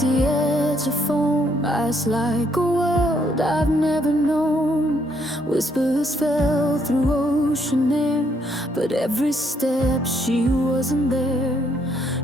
the edge of foam, eyes like a world I've never known. Whispers fell through ocean air, but every step she wasn't there.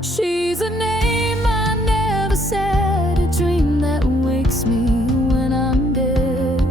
She's a name I never said, a dream that wakes me when I'm dead.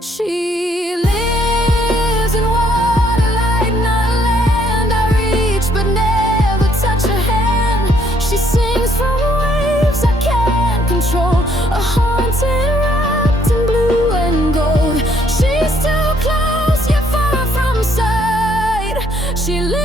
She lives in water like not land I reach but never touch her hand. She sings from waves I can't control, a haunted wrapped in blue and gold. She's too close yet far from sight. She lives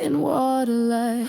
in water like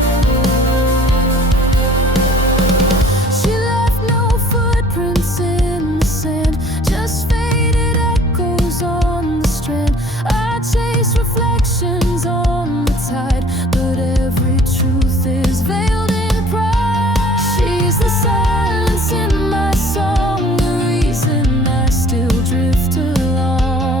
reflections on the tide, but every truth is veiled in pride. She's the silence in my song, the reason I still drift along.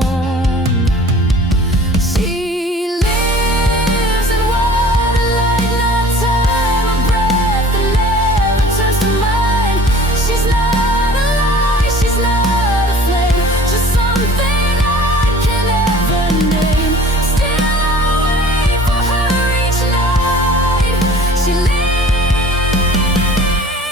She lives in water like not time, a breath that never turns to mine. She's not a lie, she's not a flame, just something I can never name.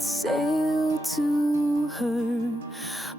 Sail to her,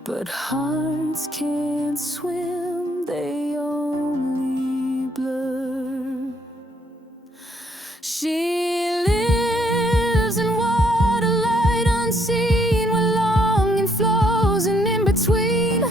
but hearts can't swim, they only blur. She lives in water light unseen, where longing flows, and in between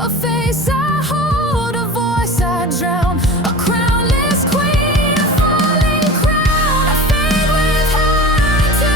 a face I hold, a voice I drown, a crownless queen, a falling crown. I fade with her into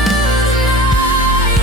the night.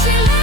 She lives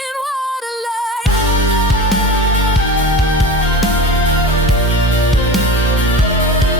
in water light.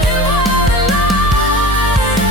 In water light.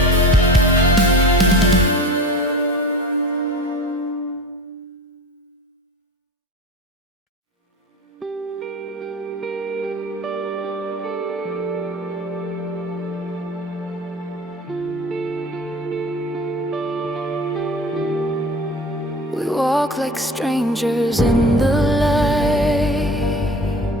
We walk like strangers in the light,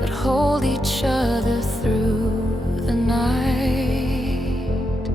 but hold each other through the night.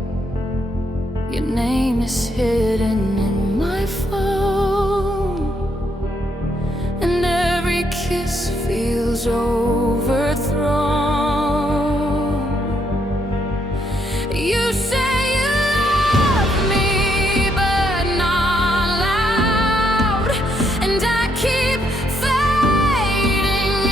Your name is hidden in my phone, and every kiss feels overthrown. You say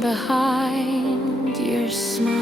behind your smile.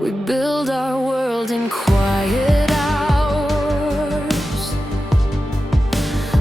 We build our world in quiet hours,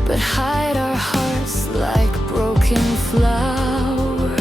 but hide our hearts like broken flowers.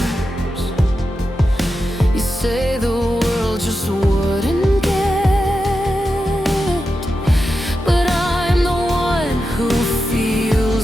You say the world just wouldn't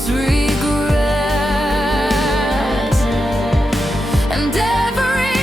regret, and every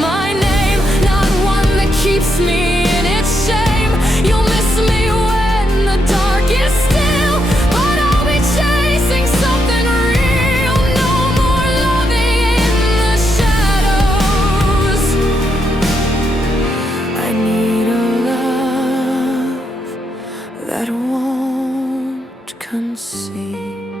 won't concede.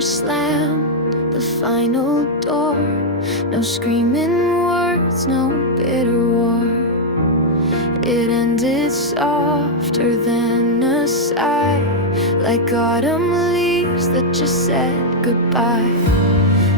Slammed the final door. No screaming words, no bitter war. It ended softer than a sigh, like autumn leaves that just said goodbye.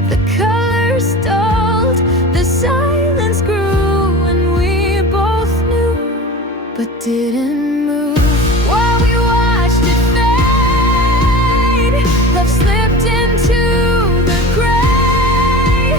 The colors dulled, the silence grew, and we both knew, but didn't move. While we watched it fade, love slipped into the gray.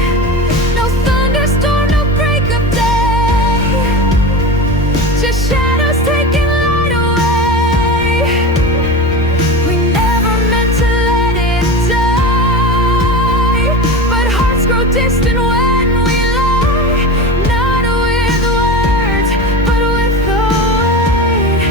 No thunderstorm, no breakup day, just shadows taking light away. We never meant to let it die, but hearts grow distant when we lie. Not with words, but with the weight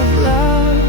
of love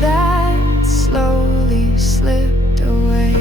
that slowly slipped away.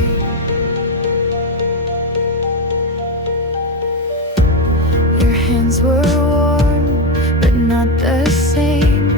Your hands were warm, but not the same.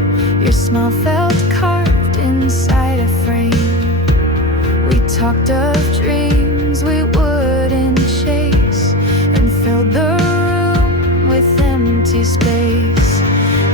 Your smile felt carved inside a frame. We talked of dreams we wouldn't chase, and filled the room with empty space.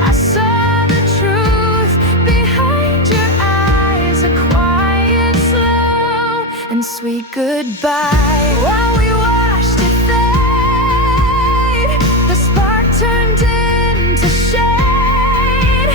I saw the truth behind your eyes, a quiet, slow, and sweet goodbye. While we watched it fade, the spark turned into shade,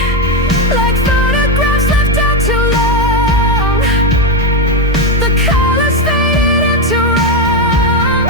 like photographs left out too long. The colors faded into wrong.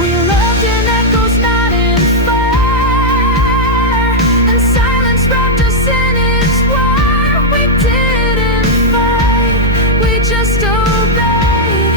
We loved in echoes, not in fire, and silence wrapped us in its wire. We didn't fight, we just obeyed,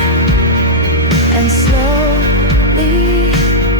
and slowly,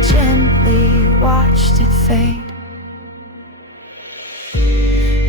gently watched it fade.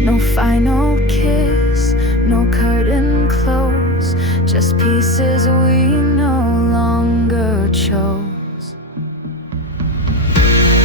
No final kiss, no curtain close, just pieces we no longer chose.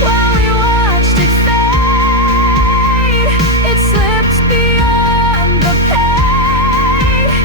While we watched it fade, it slipped beyond the page,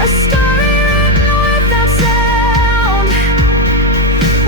a story written without sound.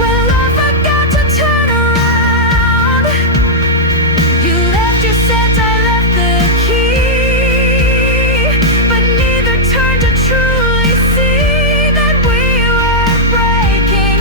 When love forgot to turn around, you left your scent, I left the key, but neither turned to truly see that we were breaking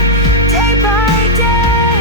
day by day,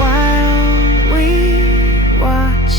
while we watch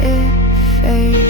it fade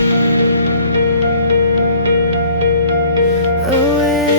away,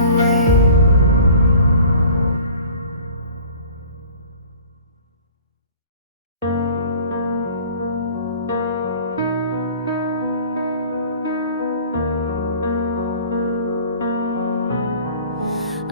away.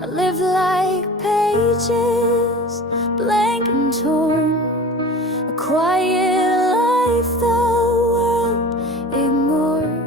I lived like pages, blank and torn, a quiet life the world ignored.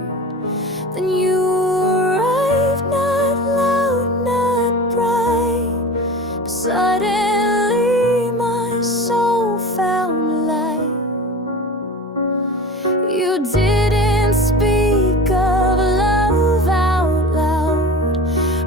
Then you arrived, not loud, not bright, but suddenly my soul found light. You didn't speak of love out loud,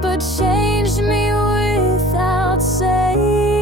but changed me without saying.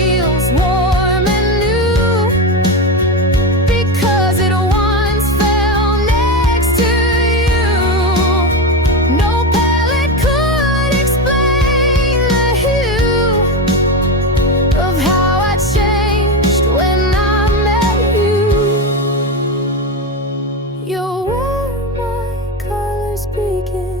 speaking.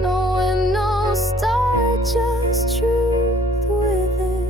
No end, no start, just truth within.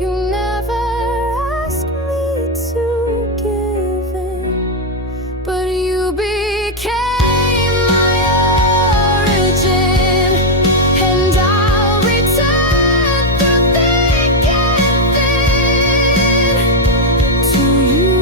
You never asked me to give in, but you became my origin, and I'll return through thick and thin to you,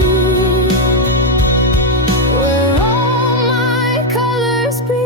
where all my colors begin.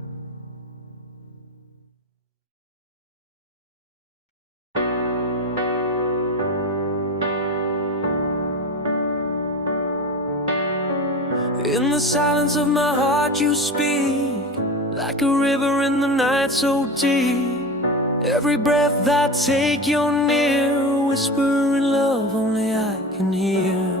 In the silence of my heart you speak, like a river in the night so deep. Every breath I take you're near, whispering love only I can hear.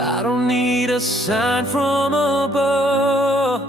I don't need a sign from above.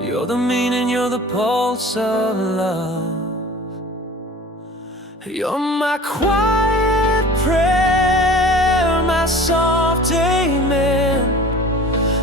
You're the meaning, you're the pulse of love. You're my quiet prayer, my soft amen,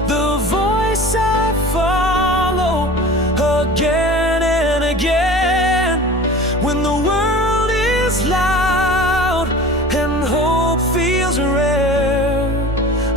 the voice I follow again and again. When the world is loud and hope feels rare,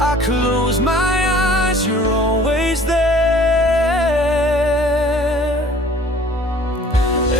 I close my eyes, you're always there.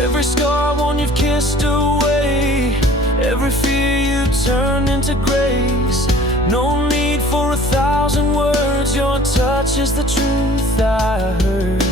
Every scar one you've kissed away, every fear you turned into grace. No need for 1,000 words, your touch is the truth I heard.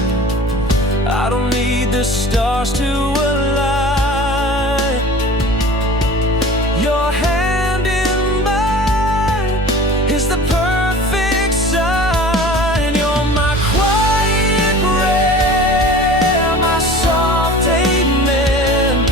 I don't need the stars to align. Your hand in mine is the perfect sign. You're my quiet prayer, my soft amen,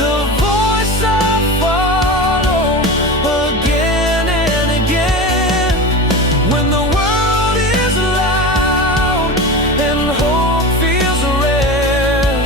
the voice I follow again and again. When the world is loud and hope feels rare,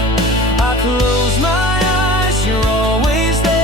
I close my eyes, you're always there.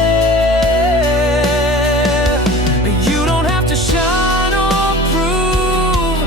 You don't have to shine or prove,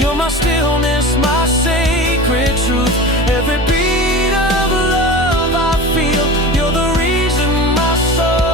you're my stillness, my sacred truth. Every beat of love I feel, you're the reason my soul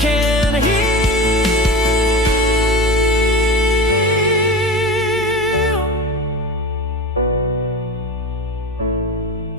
can heal.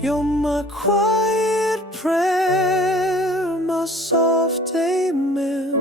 You're my quiet prayer, my soft amen,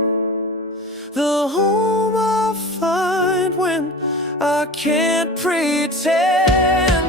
the home I find when I can't pretend.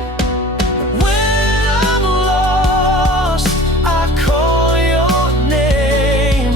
When I'm lost, I call your name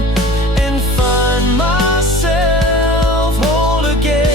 and find myself whole again.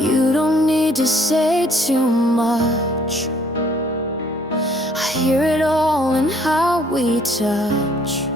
You don't need to say too much, I hear it all in how we touch.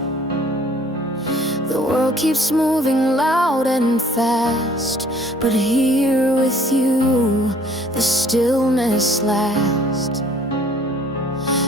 The world keeps moving loud and fast, but here with you, the stillness lasts.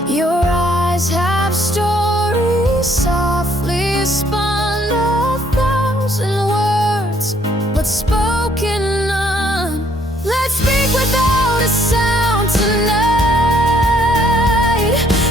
Your eyes have stories softly spun, 1,000 words, but spoken none. Let's speak without a sound tonight.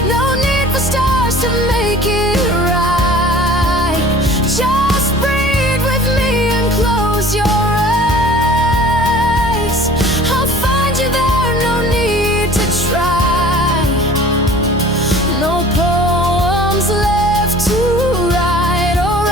No need for stars to make it right. Just breathe with me and close your eyes. I'll find you there, no need to try. No poems left to write or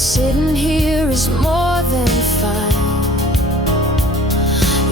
sitting here is more than fine.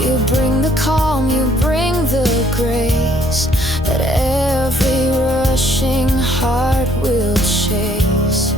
You bring the calm, you bring the grace that every rushing heart will chase.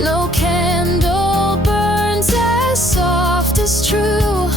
No candle burns as soft as true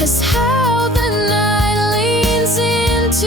as how the night leans into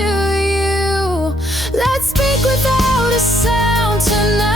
you. Let's speak without a sound tonight.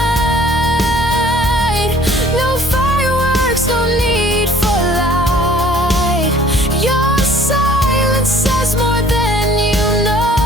No fireworks, no need for light. Your silence says more than you know.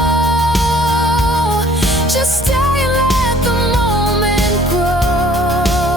Just stay and let the moment grow.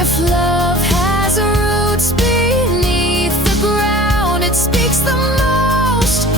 If love has roots beneath the ground, it speaks the most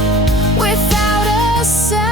without a sound.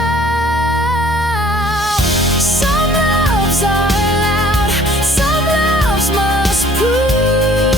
Some loves are loud, some loves must prove,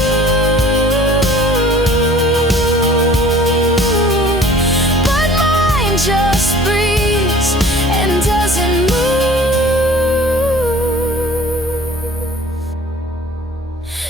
but mine just breathes and doesn't move.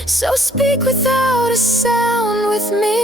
So speak without a sound with me.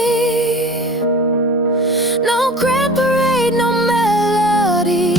No grand parade, no melody.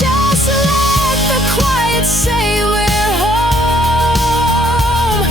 Just let the quiet say we're home,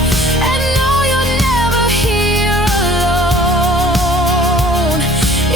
and know you're never here alone.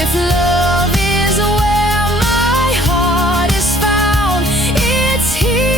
If love is where my heart is found, it's here.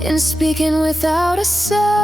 In speaking without a sound.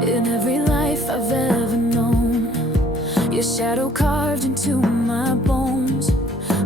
In every life I've ever known, your shadow carved into my bones.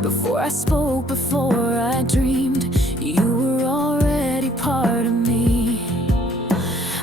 Before I spoke, before I dreamed, you were already part of me.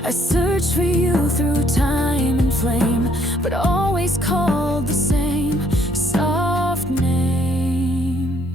I searched for you through time and flame, but always called the same soft name.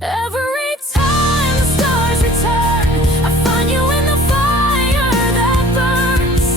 Every time the stars return, I find you in the fire that burns.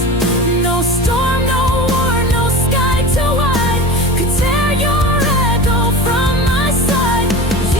No storm, no war, no sky too wide could tear your echo from my side.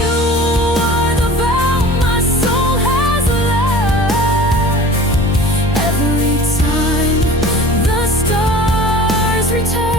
You are the vow my soul has learned. Every time the stars return.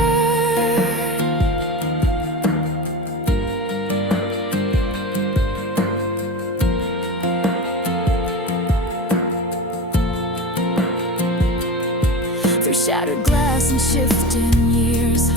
Through shattered glass and shifting years,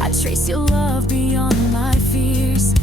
I trace your love beyond my fears.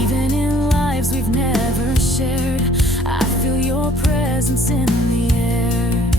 Even in lives we've never shared, I feel your presence in the air.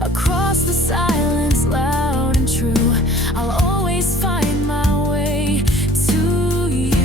Across the silence, loud and true, I'll always find my way to you.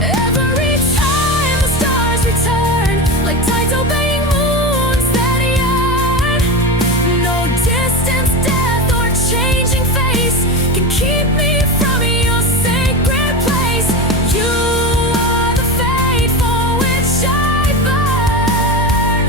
Every time the stars return, like tides obeying moons that yearn. No distance, death, or changing face can keep me from your sacred place. You are the fate for which I burn.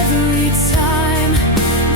Every time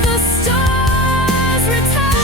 the stars return.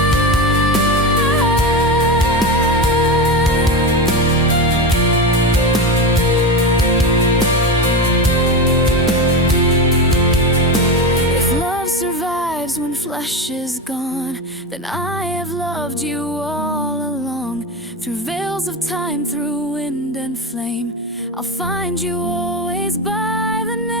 If love survives when flesh is gone, then I have loved you all along. Through veils of time, through wind and flame, I'll find you always by the name.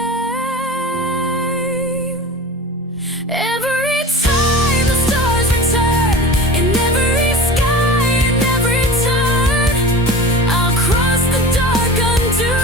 Every time the stars return, in every sky, in every turn, I'll cross the dark, undo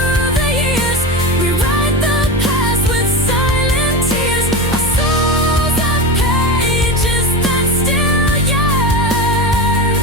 the years, rewrite the past with silent tears. Our souls are pages that still yearn.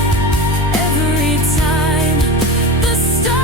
Every time the stars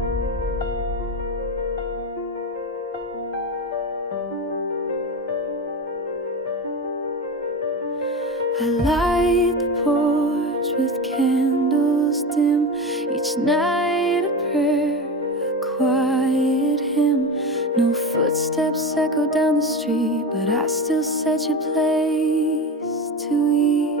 I light the porch with candles dim, each night a prayer, a quiet hymn. No footsteps echo down the street, but I still set your place to eat.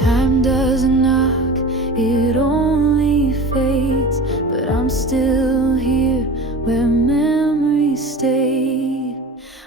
Time doesn't knock, it only fades, but I'm still here where memories stayed.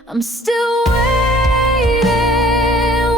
I'm still waiting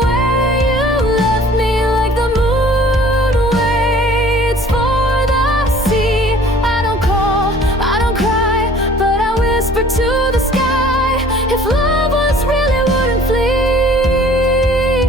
where you left me, like the moon waits for the sea. I don't call, I don't cry, but I whisper to the sky. If love was real, it wouldn't flee.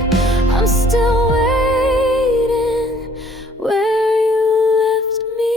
I'm still waiting where you left me.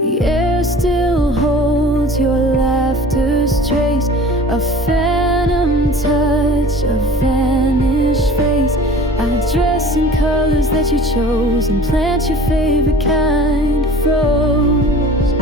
The air still holds your laughter's trace, a phantom touch, a vanished face. I dress in colors that you chose and plant your favorite kind of rose.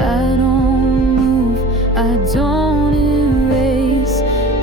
I don't move, I don't erase.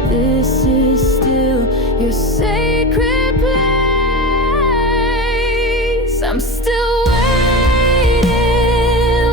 This is still your sacred place. I'm still waiting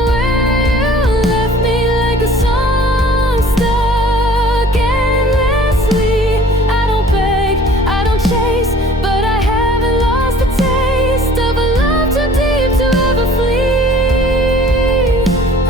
where you left me, like a song stuck endlessly. I don't beg, I don't chase, but I haven't lost the taste of a love too deep to ever flee.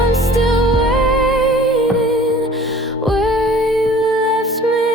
I'm still waiting where you left me.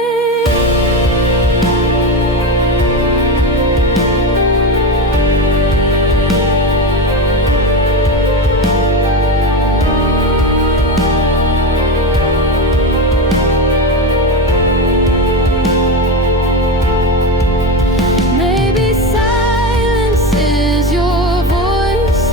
Maybe silence is your voice,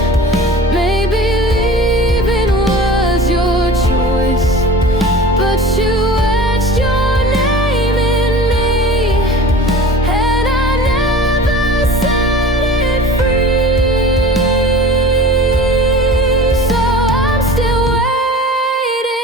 maybe leaving was your choice, but you etched your name in me, and I never set it free. So I'm still waiting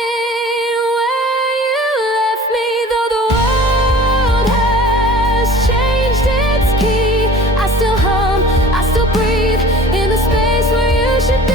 where you left me, though the world has changed its key. I still hum, I still breathe in the space where you should be.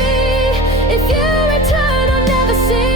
If you return, I'll never see.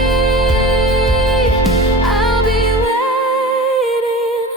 I'll be waiting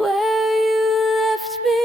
where you left me.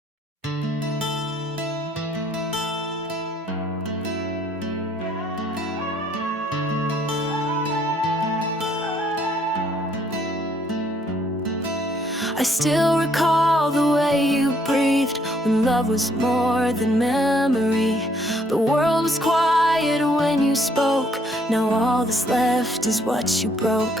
I still recall the way you breathed when love was more than memory. The world was quiet when you spoke, now all that's left is what you broke.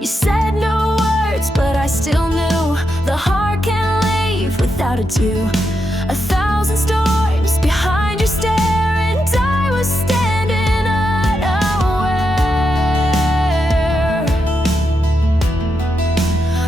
You said no words, but I still knew the heart can't leave without a due. 1,000 storms behind your stare, and I was standing unaware.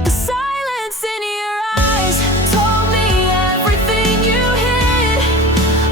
The silence in your eyes told me everything you hid,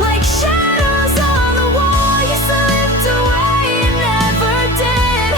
like shadows on the wall. You slipped away and never did.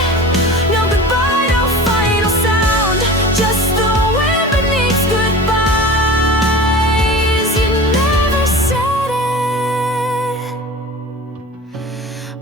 No goodbye, no final sound, just the wind beneath goodbyes. You never said it,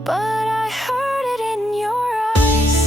but I heard it in your eyes.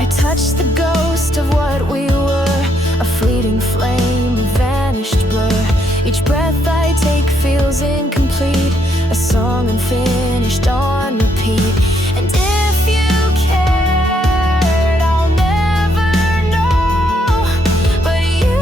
I touched the ghost of what we were, a fleeting flame, a vanished blur. breath I take feels incomplete, a song unfinished on repeat. And if you cared, I'll never know. But you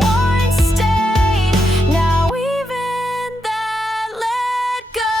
once stayed, now even that let go.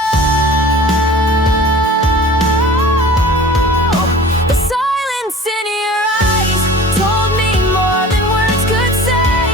The silence in your eyes told me more than words could say.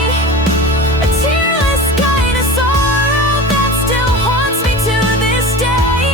A tearless kind of sorrow that still haunts me to this day.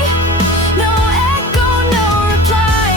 No echo, no reply,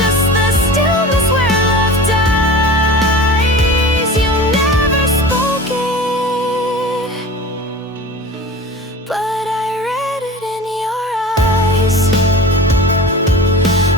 just the stillness where love dies. You never spoke it, but I read it in your eyes.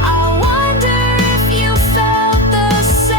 I wonder if you felt the same,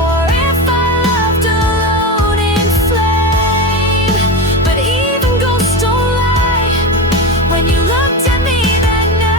or if I loved alone in flame. But even ghosts don't lie when you looked at me that night.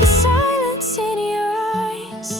The silence in your eyes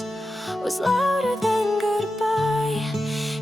was louder than goodbye.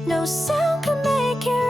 No sound could make it right.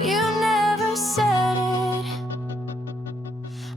You never said it,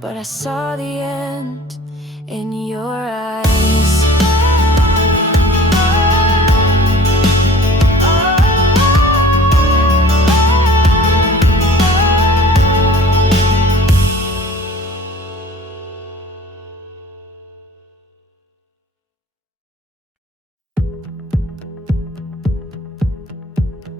but I saw the end in your eyes.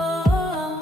Oh,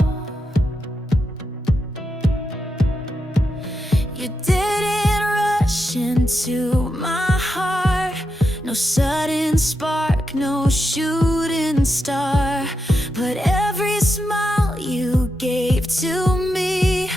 you didn't rush into my heart. No sudden spark, no shooting star. But every smile you gave to me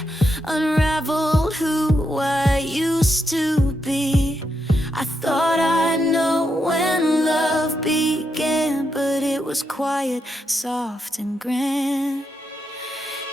unraveled who I used to be. I thought I'd know when love began, but it was quiet, soft and grand.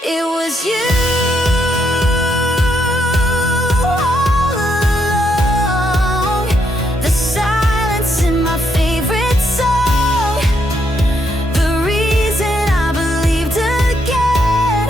It was you all along. The silence in my favorite song, the reason I believed again,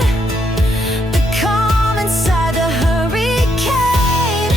the calm inside the hurricane.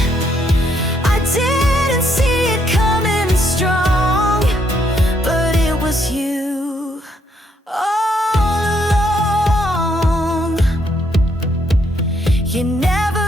I didn't see it coming strong, but it was you all along. You never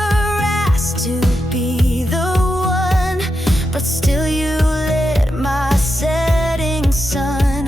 asked to be the one, but still you lit my setting sun.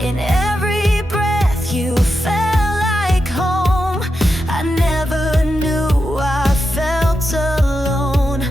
In every breath you felt like home. I never knew I felt alone.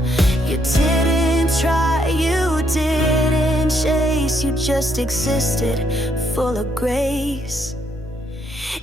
You didn't try, you didn't chase, you just existed, full of grace.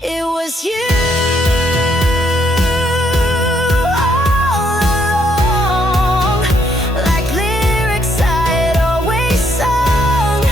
It was you all along, like lyrics I had always sung,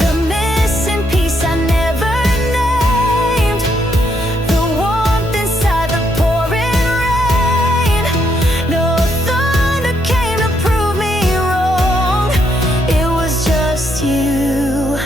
the missing piece I never named, the warmth inside the pouring rain. No thunder came to prove me wrong. It was just you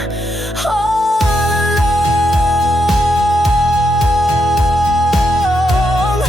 all along.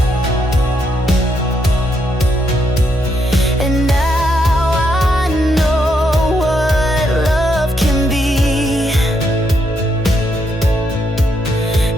And now I know what love can be.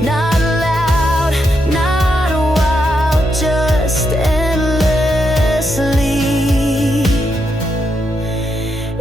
Not loud, not wild, just endlessly.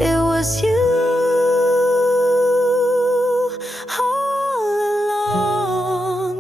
It was you all along.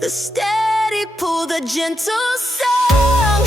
The steady pull, the gentle song.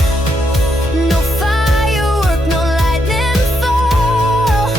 No firework, no lightning fall,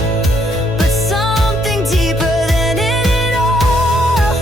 but something deeper than it all.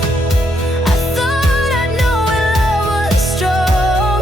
I thought I knew when love was strong,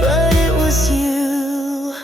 but it was you.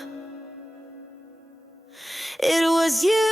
It was you.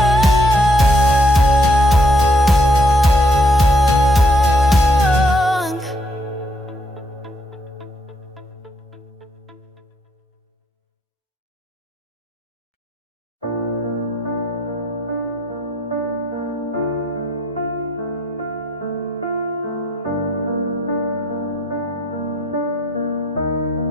Oh.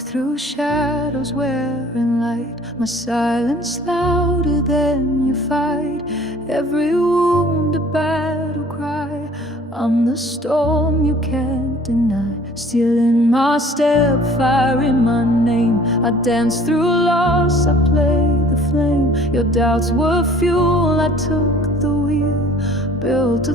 walk through shadows wearing light, my silence louder than your fight. Every wound a battle cry, I'm the storm you can't deny. Stealing my step, fire in my name. I dance through loss, I play the flame. Your doubts were fuel, I took the wheel. Built a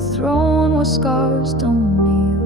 throne where scars don't kneel.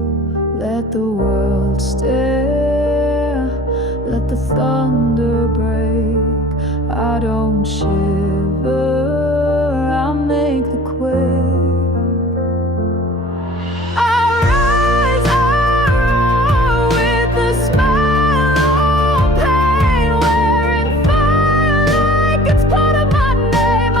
Let the world stare, let the thunder break. I don't shiver, I make the quake.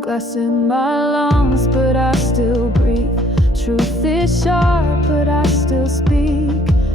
Glass in my lungs, but I still breathe. Truth is sharp, but I still speak.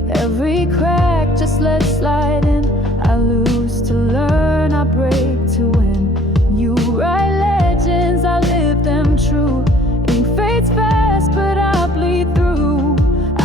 Every crack just let slide in. I lose to learn, I break to win. You write legends, I live them true. Ink fades fast, but I bleed through.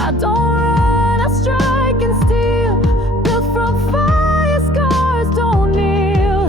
I don't run, I strike and steal. Built from fire, scars don't kneel.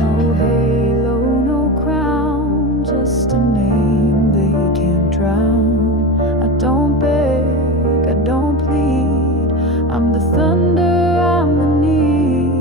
No halo, no crown, just a name they can't drown. I don't beg, I don't plead. I'm the thunder, I'm the need.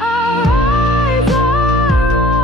I rise, I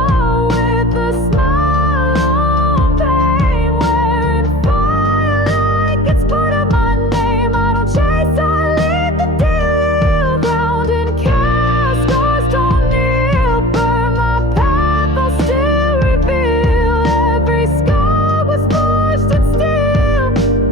roll with a smile on pain. Wearing fire like it's part of my name. I don't chase, I lead the deal. Ground in chaos, scars don't kneel. Burn my path, I'll still reveal. Every scar was forged in steel.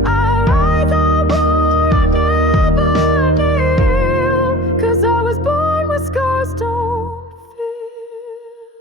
I rise, I roar, I never kneel. 'Cause I was born with scars don't feel.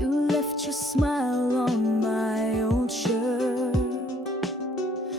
You left your smile on my old shirt.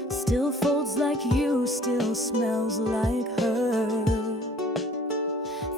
Still folds like you, still smells like her.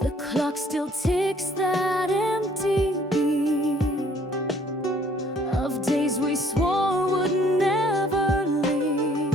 The clock still ticks that empty beat of days we swore would never leave.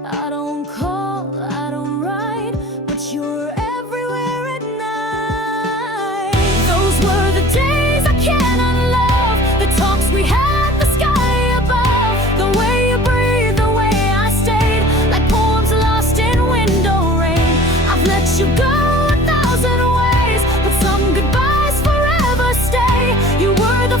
I don't call, I don't write, but you're everywhere at night. Those were the days I can't unlove. The talks we had, the sky above. The way you breathed, the way I stayed. Like poems lost in window rain. I've let you go 1,000 ways, but some goodbyes forever stay. You were the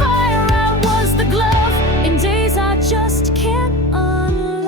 fire, I was the glove. In days I just can't unlove.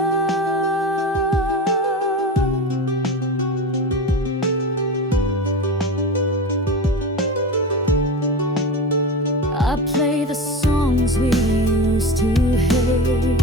I play the songs we used to hate.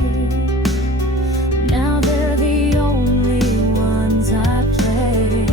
Now they're the only ones I play.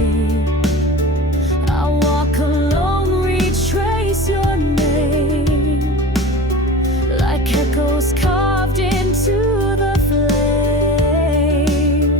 I walk alone, retrace your name, like echoes carved into the flame.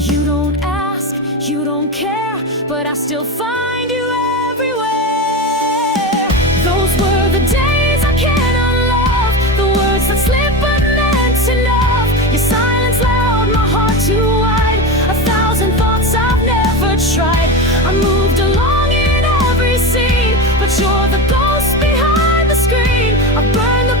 You don't ask, you don't care, but I still find you everywhere. Those were the days I can't unlove. The words that slip but meant to love. Your silence loud, my heart too wide. 1,000 thoughts I've never tried. I moved along in every scene, but you're the ghost behind the screen. I burned the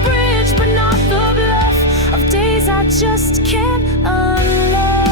bridge, but not the bluff of days I just can't unlove.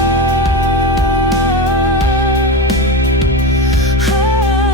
Oh.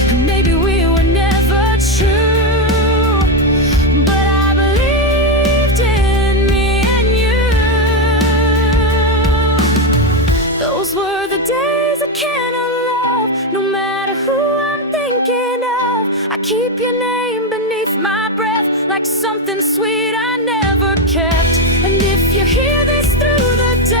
name beneath my breath, like something sweet I never kept. And if you hear this through the dust,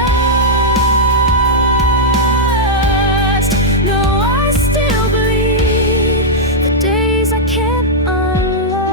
know I still bleed the days I can't unlove.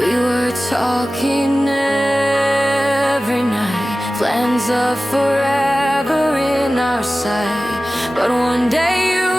We were talking every night, plans of forever in our sight. But one day you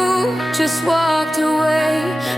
just walked away,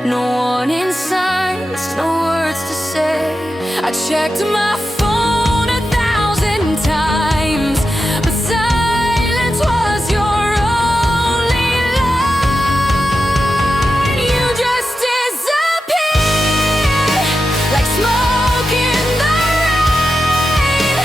no warning signs, no words to say. I checked my phone 1,000 times, but silence was your only line. You just disappeared like smoke in the rain.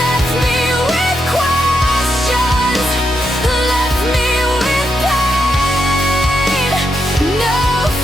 Left me with questions, left me with pain. No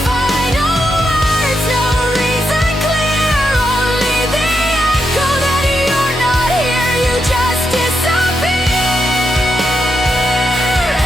final words, no reason clear, only the echo that you're not here. You just disappeared,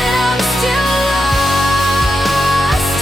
and I'm still lost,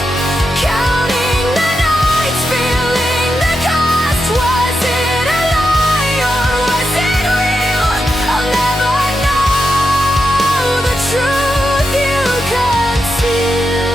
counting the nights, feeling the cost. Was it a lie or was it real? I'll never know the truth you concealed.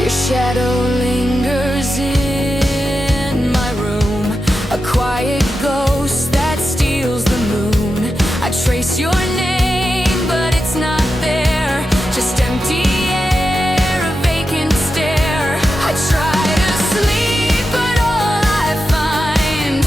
Your shadow lingers in my room, a quiet ghost that steals the moon. I trace your name, but it's not there, just empty air, a vacant stare. I try to sleep, but all I find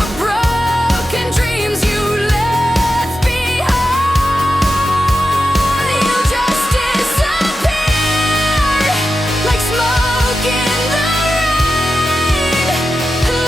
are broken dreams you left behind. You just disappeared like smoke in the rain.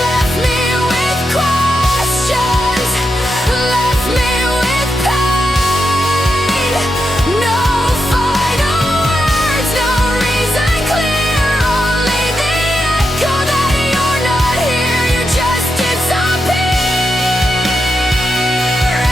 Left me with questions, left me with pain. No final words, no reason clear, only the echo that you're not here. You just disappear,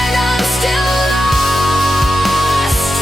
and I'm still lost,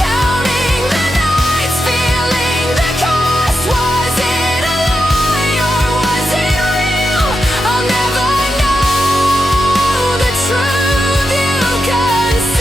counting the nights, feeling the cost. Was it a lie or was it real? I'll never know the truth you concealed.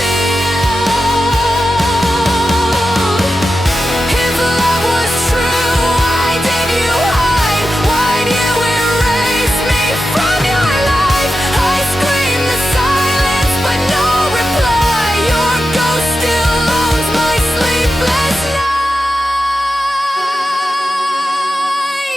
If love was true, why did you hide? Why'd you erase me from your life? I scream the silence, but no reply. Your ghost still owns my sleepless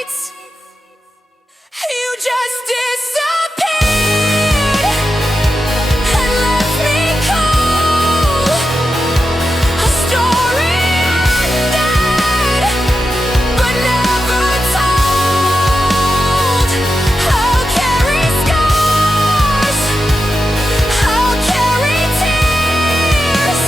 nights. You just disappeared and left me cold, a story ended but never told. I'll carry scars, I'll carry tears,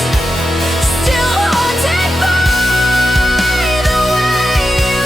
still haunted by the way you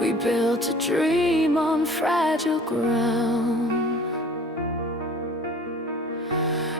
We built a dream on fragile ground.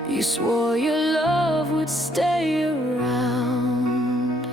You swore your love would stay around.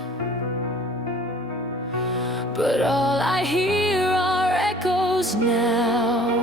but all I hear are echoes now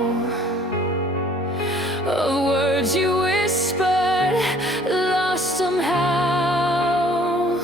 of words you whispered, lost somehow.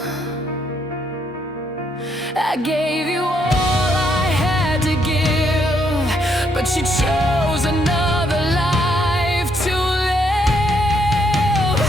I gave you all I had to give, but you chose another life to live.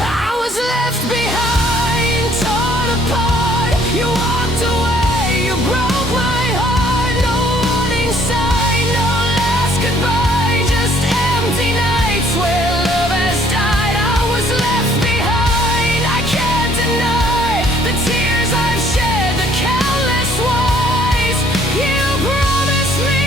I was left behind, torn apart. You walked away, you broke my heart. No warning sign, no last goodbye, just empty nights where love has died. I was left behind, I can't deny the tears I've shed, the countless whys. You promised me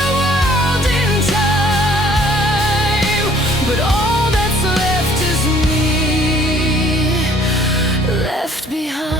the world in time, but all that's left is me, left behind.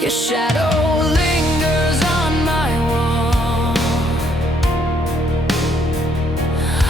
Your shadow lingers on my wall,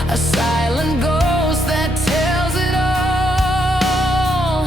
a silent ghost that tells it all.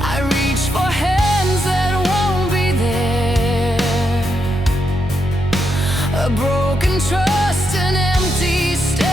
I reach for hands that won't be there, a broken trust, an empty stare.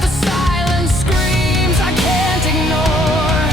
The silence screams I can't ignore.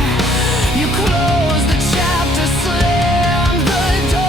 You close the chapter, slam the door.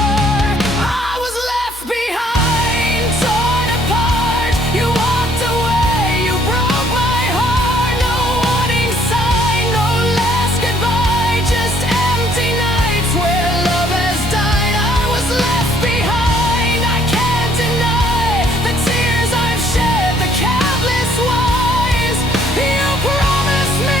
I was left behind, torn apart. You walked away, you broke my heart. No warning sign, no last goodbye, just empty nights where love has died. I was left behind, I can't deny the tears I've shed, the countless whys. You promised me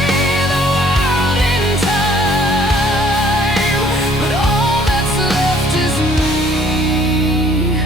the world in time, but all that's left is me,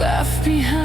left behind.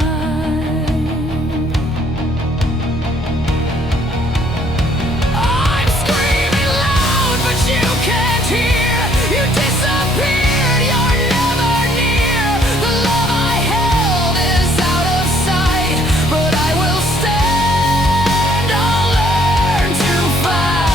I'm screaming loud, but you can't hear. You disappeared, you're never near. The love I held is out of sight, but I will stand, I'll learn to fight.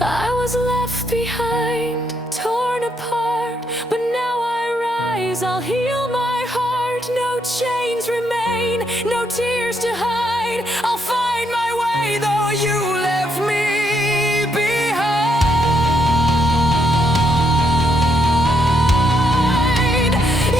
I was left behind, torn apart, but now I rise, I'll heal my heart. No chains remain, no tears to hide. I'll find my way, though you left me behind.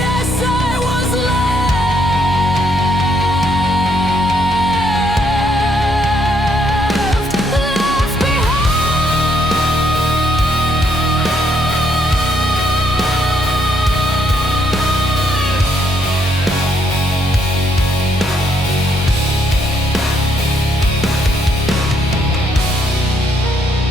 Yes, I was left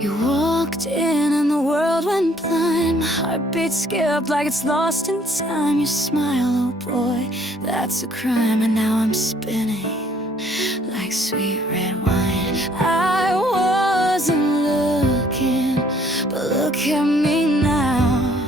You walked in and the world went blind. My heartbeat skipped like it's lost in time. Your smile, oh boy, that's a crime. And now I'm spinning like sweet red wine. I wasn't looking, but look at me now,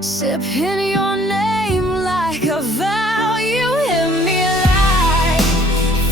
sipping your name like a vow. You hit me like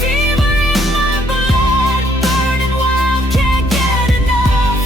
fever in my blood, burning wild, can't get enough.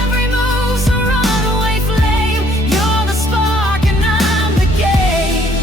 Every move's a runaway flame. You're the spark and I'm the game.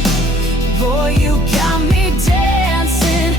Boy, you got me dancing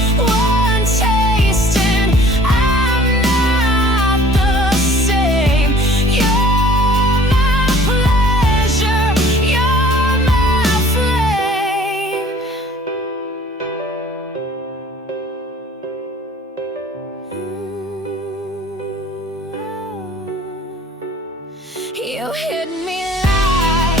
hit me like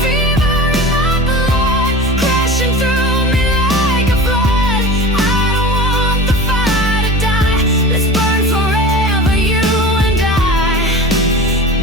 fever in my blood, crashing through me like a flood. I don't want the fire to die. Let's burn forever, you and I.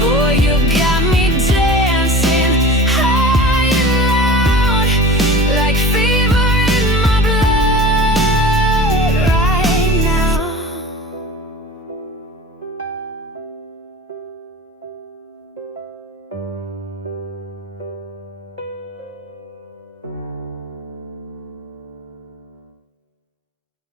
Boy, you got me dancing high and loud, like fever in my blood right now.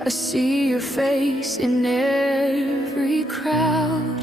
I see your face in every crowd.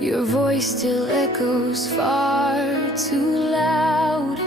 Your voice still echoes far too loud.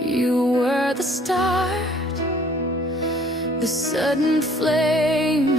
You were the start, the sudden flame,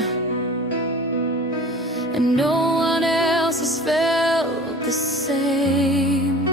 and no one else has felt the same.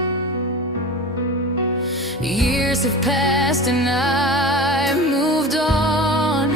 Years have passed and I moved on,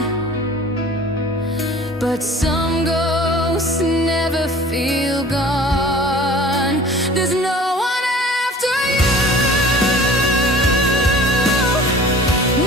but some ghosts never feel gone. There's no one after you,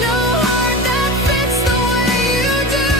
no heart that fits the way you do.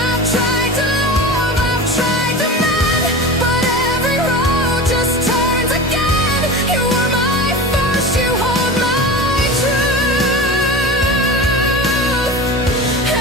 I've tried to love, I've tried to mend, but every road just turns again. You were my first, you hold my truth,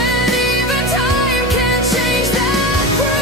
and even time can't change that proof.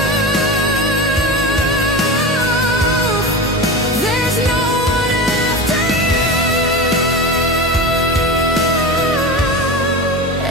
There's no one after you,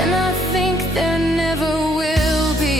and I think there never will be.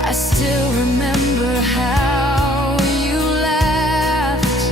I still remember how you laughed,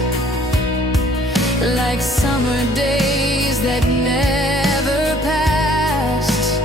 like summer days that never passed.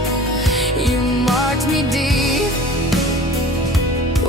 You marked me deep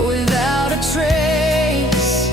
without a trace,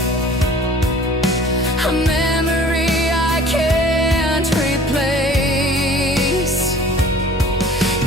a memory I can't replace.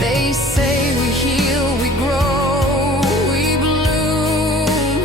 They say we heal, we grow, we bloom,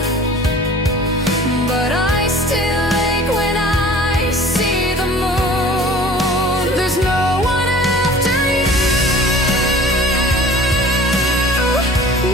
but I still ache when I see the moon. There's no one after you,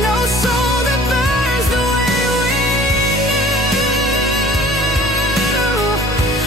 no soul that burns the way we do.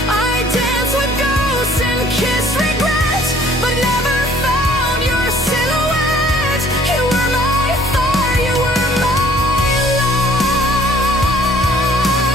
I dance with ghosts and kiss regret, but never found your silhouette. You were my fire, you were my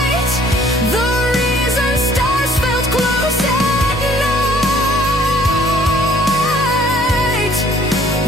light, the reason stars felt close at night.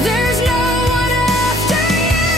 There's no one after you,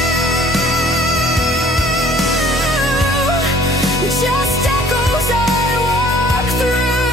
just echoes I walk through.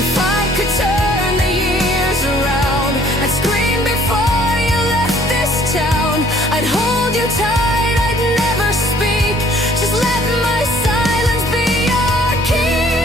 If I could turn the years around, I'd scream before you left this town. I'd hold you tight, I'd never speak. Just let my silence be your key.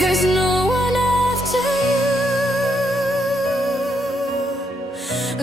There's no one after you,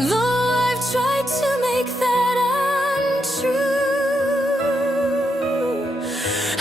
though I've tried to make that untrue.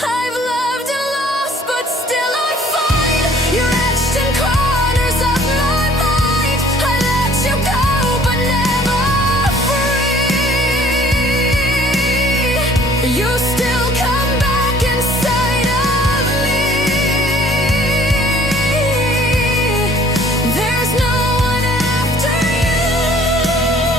I've loved and lost, but still I find you're etched in corners of my mind. I let you go, but never free. You still come back inside of me. There's no one after you,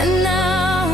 and now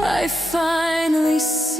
I finally see.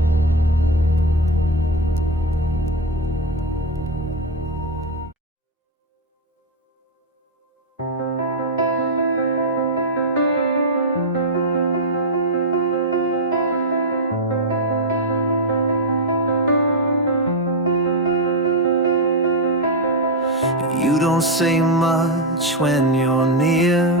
You don't say much when you're near,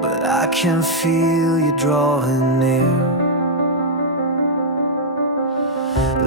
but I can feel you drawing near.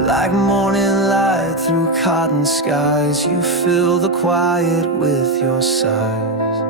Like morning light through cotton skies, you fill the quiet with your sighs.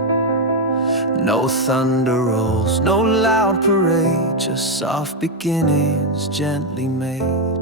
No thunder rolls, no loud parade, just soft beginnings gently made.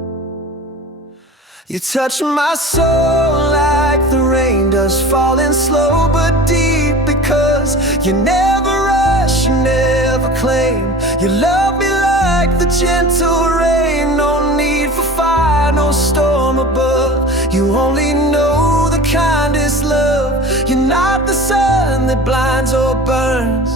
You touch my soul like the rain does, falling slow but deep, because you never rush, you never claim. You love me like the gentle rain, no need for fire, no storm above. You only know the kindest love. You're not the sun that blinds or burns,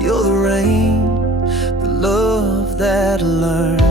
you're the rain, the love that learns.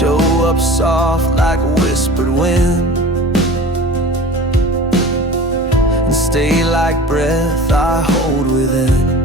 Show up soft like a whispered wind, and stay like breath I hold within.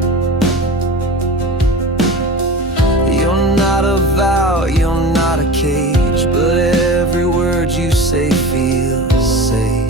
You're not a vow, you're not a cage, but every word you say feels safe.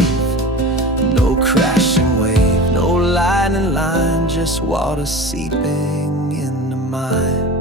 No crashing wave, no lightning line, just water seeping into mine.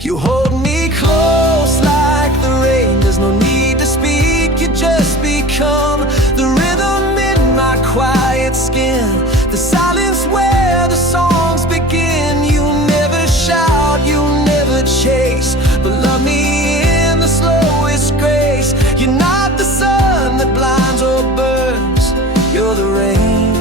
You hold me close like the rain, there's no need to speak, you just become the rhythm in my quiet skin, the silence where the songs begin. You never shout, you never chase, but love me in the slowest grace. You're not the sun that blinds or burns, you're the rain,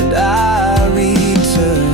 and I return.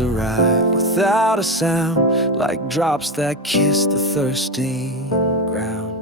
Arrive without a sound, like drops that kiss the thirsty ground.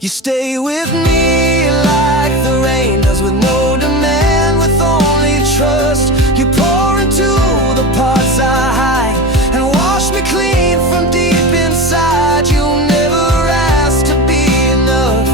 You stay with me like the rain does, with no demand, with only trust. You pour into the parts I hide and wash me clean from deep inside. You never ask to be enough,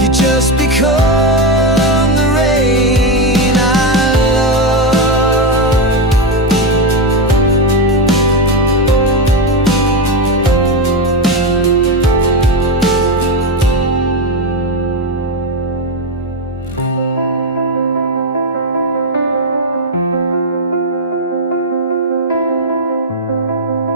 you just become the rain.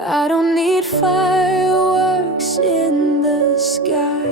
I don't need fireworks in the sky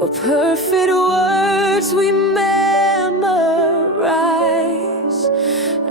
or perfect words we memorize.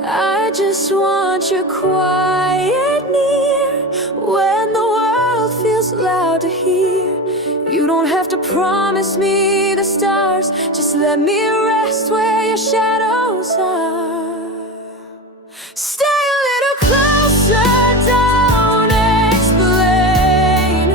I just want your quiet near when the world feels loud to hear. You don't have to promise me the stars, just let me rest where your shadows are. Stay a little closer, don't explain.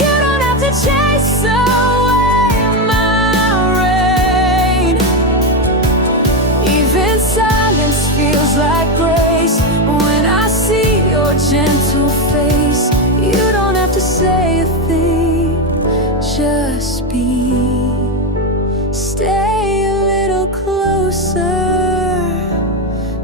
You don't have to chase away my rain. Even silence feels like grace when I see your gentle face. You don't have to say a thing, just be. Stay a little closer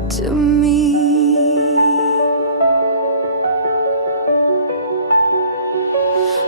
to me.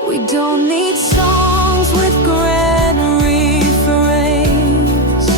We don't need songs with grand refrains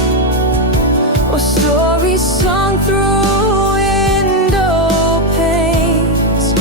or stories sung through window panes.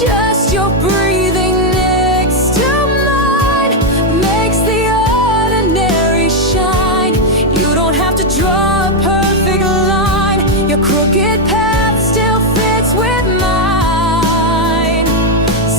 Just your breathing next to mine makes the ordinary shine. You don't have to draw a perfect line, your crooked path still fits with mine.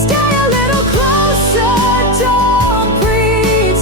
Stay a little closer, don't pretend.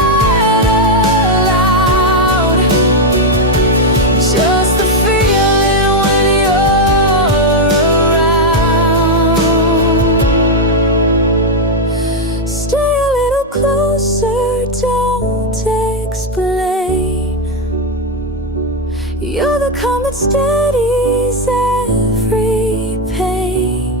steadies every pain.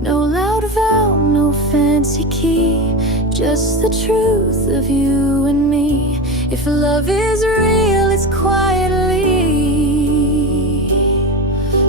No loud vow, no fancy key, just the truth of you and me. If love is real, it's quietly.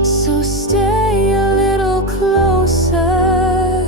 So stay a little closer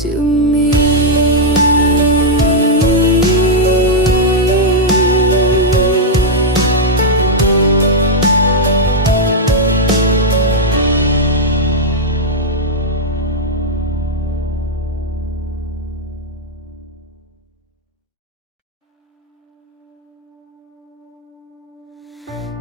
to me.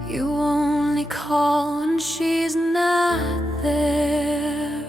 You only call when she's not there.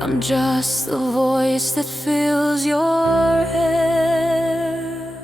I'm just the voice that fills your air.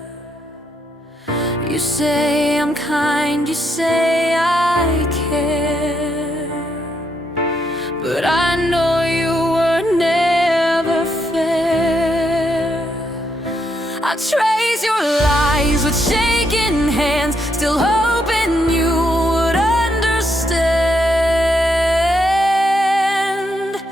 You say I'm kind, you say I care.